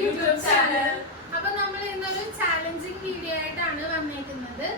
YouTube channel. അപ്പൊ നമ്മൾ ഇന്നൊരു ചാലഞ്ചിങ് വീഡിയോ ആയിട്ടാണ് വന്നേക്കുന്നത്.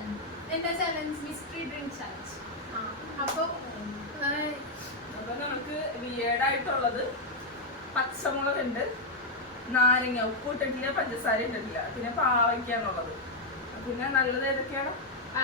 എന്താ ചാലഞ്ച്? Mystery drink challenge. അപ്പൊ നമുക്ക് വിയേർഡ് ആയിട്ടുള്ളത് പച്ചമുളക് ഉണ്ട്, നാരങ്ങ, ഉപ്പ് ഇട്ടിട്ടില്ല, പഞ്ചസാര ഇട്ടിട്ടില്ല, പിന്നെ പാവയ്ക്കാണുള്ളത്. പിന്നെ നല്ലത് ഏതൊക്കെയാണ്?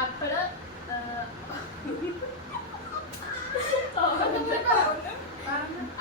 Apple,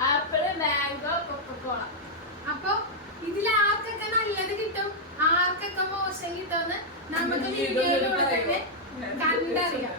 apple, mango, Coca Cola. അപ്പൊ ഇതിൽ ആർക്കൊക്കെ നല്ലത് കിട്ടും, ആർക്കൊക്കെ മോശം കിട്ടുമെന്ന് നമുക്ക് വീഡിയോയിലൂടെ തന്നെ കണ്ടറിയാം.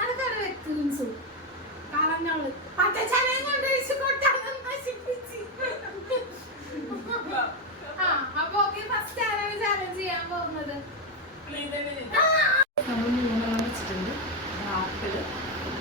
അതൊക്കെ വെക്കും കളഞ്ഞോള് പച്ചച്ചലയും കൊണ്ടൊഴിച്ച് കൊട്ടാണ് നശിപ്പിച്ച്. അപ്പൊ ഓക്കെ, ഫസ്റ്റ് ആരാണ് ചാലഞ്ച് ചെയ്യാൻ പോകുന്നത്? നമ്മൾ മൂന്നെണ്ണം വെച്ചിട്ടുണ്ട്. ആപ്പിള്,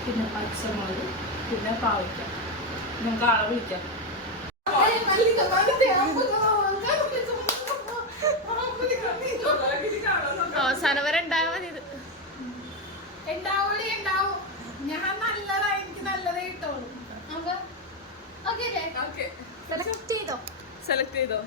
പിന്നെ പച്ചമുളക്, പിന്നെ പാവയ്ക്ക. നമുക്ക് ആളെ വിളിക്കാം. അവസാനം വരെ ഉണ്ടാവാൻ മതി. ഇത് ഉണ്ടാവും. ഞാൻ നല്ലതാ, എനിക്ക് നല്ലതേ കിട്ടുള്ളൂ. സെലക്ട് ചെയ്തോ?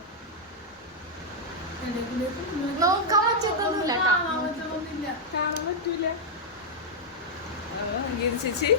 നോക്കാൻ പറ്റത്തൊന്നുമില്ല, കാണാൻ പറ്റൂല. ചേച്ചി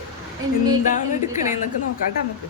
എന്താണ് എടുക്കണേന്നൊക്കെ നോക്കാട്ടെ നമുക്ക്.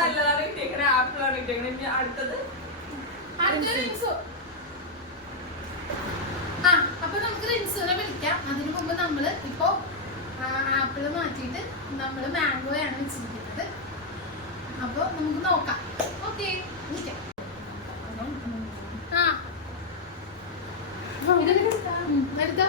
നല്ലതാണ് കിട്ടിയേക്കണേ, ആപ്പിളാണ് കിട്ടിയേക്കണേ. ഇനി അടുത്തത് അപ്പൊ നമുക്ക് റിൻസുനെ വിളിക്കാം. അതിനു മുമ്പ് നമ്മള് ഇപ്പൊ ആപ്പിള് മാറ്റിയിട്ട് നമ്മള് മാംഗോയാണ് വെച്ചിരിക്കുന്നത്. അപ്പൊ നമുക്ക് നോക്കാം. ഓക്കെ, വിളിക്കാം. എടുത്തോ,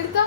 എടുത്തോ.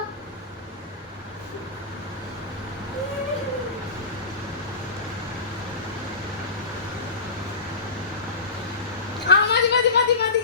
മതി.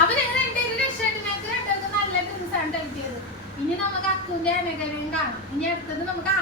അപ്പൊ ഞങ്ങൾ രണ്ടുപേരും രക്ഷപ്പെട്ടു. ഞങ്ങൾക്ക് രണ്ടുപേർക്ക് നല്ല ഡ്രിങ്ക്സാണ് കിട്ടിയത്. ഇനി നമുക്ക് അക്കുവിന്റെ അനകനെയും കാണാം. ഇനി അടുത്തത് നമുക്ക്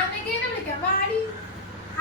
അനകേനെ വിളിക്കാം. വാടി,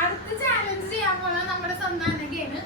അടുത്ത ചാലഞ്ച് ചെയ്യാൻ പോണ നമ്മുടെ സ്വന്തം അനകയാണ്.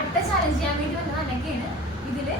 അടുത്ത ചാലഞ്ച് ചെയ്യാൻ വേണ്ടി വന്നത് അനകയാണ്. ഇതില്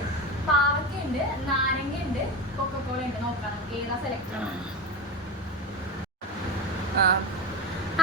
പാവയ്ക്കുണ്ട്, നാരങ്ങയുണ്ട്, കൊക്കക്കോള ഉണ്ട്. നോക്കാം നമുക്ക് ഏതാ സെലക്ട് ചെയ്യണം.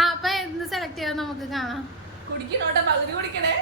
അപ്പൊ എന്ത് സെലക്ട് ചെയ്യാൻ നമുക്ക് കാണാം. കുടിക്കണോട്ടെ, പകുതി കുടിക്കണേ.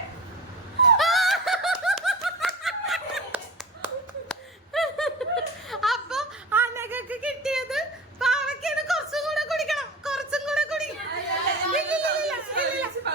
അപ്പൊ അനകക്ക് കിട്ടിയത് പാവയ്ക്കാണ്. കുറച്ചും കൂടെ കുടിക്കണം.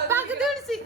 പകുതി കുടിച്ച്.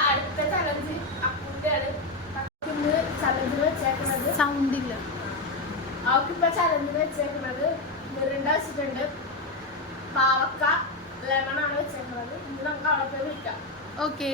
അടുത്ത ചലഞ്ച് അപ്പൂന്റെ ചലഞ്ചിൽ വെച്ചേക്കുന്നത് സൗണ്ട് ഇല്ല. അവക്കിപ്പോ ചലഞ്ചിൽ വെച്ചേക്കുന്നത് മിറിണ്ട വെച്ചിട്ടുണ്ട്, പാവക്ക, ലെമൺ ആണ് വെച്ചേക്കുന്നത്. ഇനി നമുക്ക് അവിടെ പോയി വിളിക്കാം. ഓക്കെ,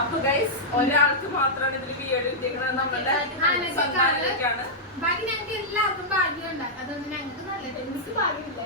അപ്പൊ ഗൈസ്, ഒരാൾക്ക് മാത്രമാണ് ഇതിൽ വിയേർഡ് കിട്ടിയേക്കുന്നത്. നമ്മുടെ ബാക്കി ഞങ്ങൾക്ക് എല്ലാവർക്കും ഭാഗ്യമുണ്ടായി. അതുകൊണ്ട് ഞങ്ങൾക്ക് നല്ല ടെൻസ് ഭാഗ്യമില്ല.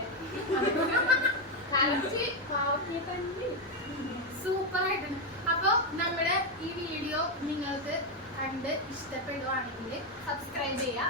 സൂപ്പർ ആയിട്ടുണ്ട്. അപ്പൊ നമ്മുടെ ഈ വീഡിയോ നിങ്ങൾക്ക് കണ്ട് ഇഷ്ടപ്പെടുവാണെങ്കിൽ സബ്സ്ക്രൈബ് ചെയ്യുക,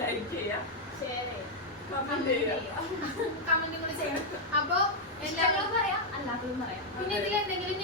ലൈക്ക് ചെയ്യുക, ഷെയർ ചെയ്യുക, കമന്റും കൂടി ചെയ്യണം. അപ്പൊ എല്ലാവരും പറയാം, അല്ലാത്തതും പറയാം. പിന്നെ ഇതിലെന്തെങ്കിലും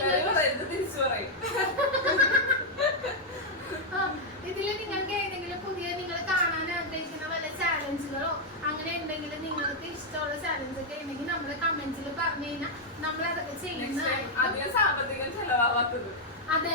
നിങ്ങൾക്ക് ഏതെങ്കിലും പുതിയ നിങ്ങൾ കാണാൻ ആഗ്രഹിക്കുന്ന വല്ല ചാലഞ്ചുകളോ അങ്ങനെ എന്തെങ്കിലും നിങ്ങൾക്ക് ഇഷ്ടമുള്ള ചാലഞ്ച് ഒക്കെ ഉണ്ടെങ്കിൽ നമ്മള് കമന്റ്സിൽ പറഞ്ഞു കഴിഞ്ഞാൽ നമ്മൾ അതൊക്കെ ചെയ്യുന്നതായിരിക്കും. സാമ്പത്തികം ചെലവാകാത്തത്. അതെ.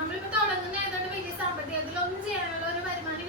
നമ്മളിപ്പോ തുടങ്ങുന്ന ഏതാണ്ട് വലിയ സാമ്പത്തികത്തിൽ ഒന്നും ചെയ്യാനുള്ള ഒരു വരുമാനം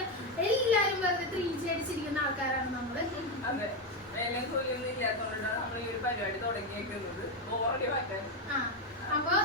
എല്ലാരും വെറുതെ 3G അടിച്ചിരിക്കുന്ന ആൾക്കാരാണ് നമ്മള്. അതെ, വേലയും കൂലിയൊന്നും ഇല്ലാത്തതുകൊണ്ടാണ് നമ്മൾ ഈ ഒരു പരിപാടി തുടങ്ങിയേക്കുന്നത്. ഓൾറെഡി മാറ്റാൻ. അപ്പൊ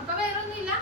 അപ്പൊ വേറെ ഒന്നുമില്ല.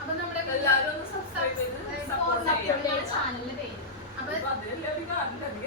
അപ്പൊ നമ്മുടെ എല്ലാവരും ഒന്ന് സബ്സ്ക്രൈബ് ചെയ്ത് സപ്പോർട്ട് ചെയ്യാം. ചാനലിന്റെ പേര് അപ്പൊ അതിലെല്ലാവരും കാണുന്നുണ്ട്.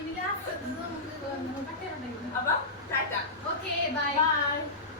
ഇതിലാ അപ്പൊ ടാറ്റ. Okay, by.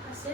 പക്ഷേ